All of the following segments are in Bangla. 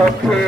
লক্ষ্যে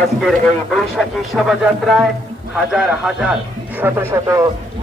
আজকের এই বৈশাখী শোভাযাত্রায় হাজার হাজার শত শত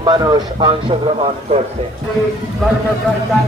মানুষ অংশগ্রহণ করছে।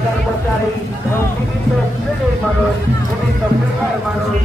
কর্মচারী এবং বিভিন্ন শ্রেণীর মানুষ, বিভিন্ন পেশার মানুষ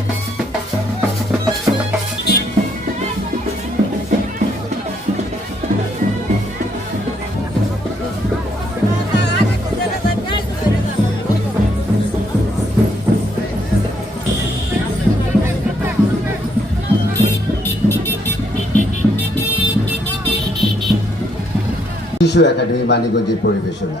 শিশু একাডেমি মানিকগঞ্জের পরিবেশনা।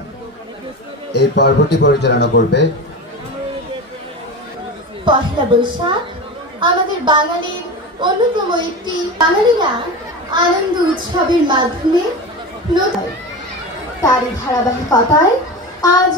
এই পর্বটি পরিচালনা করবে পহেলা বৈশাখ আমাদের বাঙালির অন্যতম একটি, বাঙালিরা আনন্দ উৎসবের মাধ্যমে তারই ধারাবাহিকতায় আজ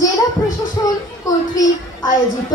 জেলা প্রশাসন কর্তৃক আয়োজিত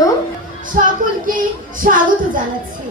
সকলকে স্বাগত জানাচ্ছি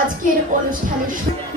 আজকের অনুষ্ঠানের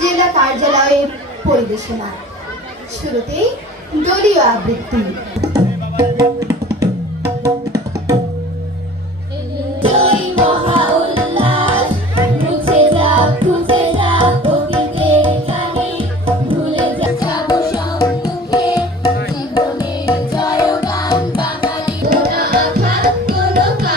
জেলা কার্যালয়ের পরিবেশনা। শুরুতেই দলীয় আবৃত্তি।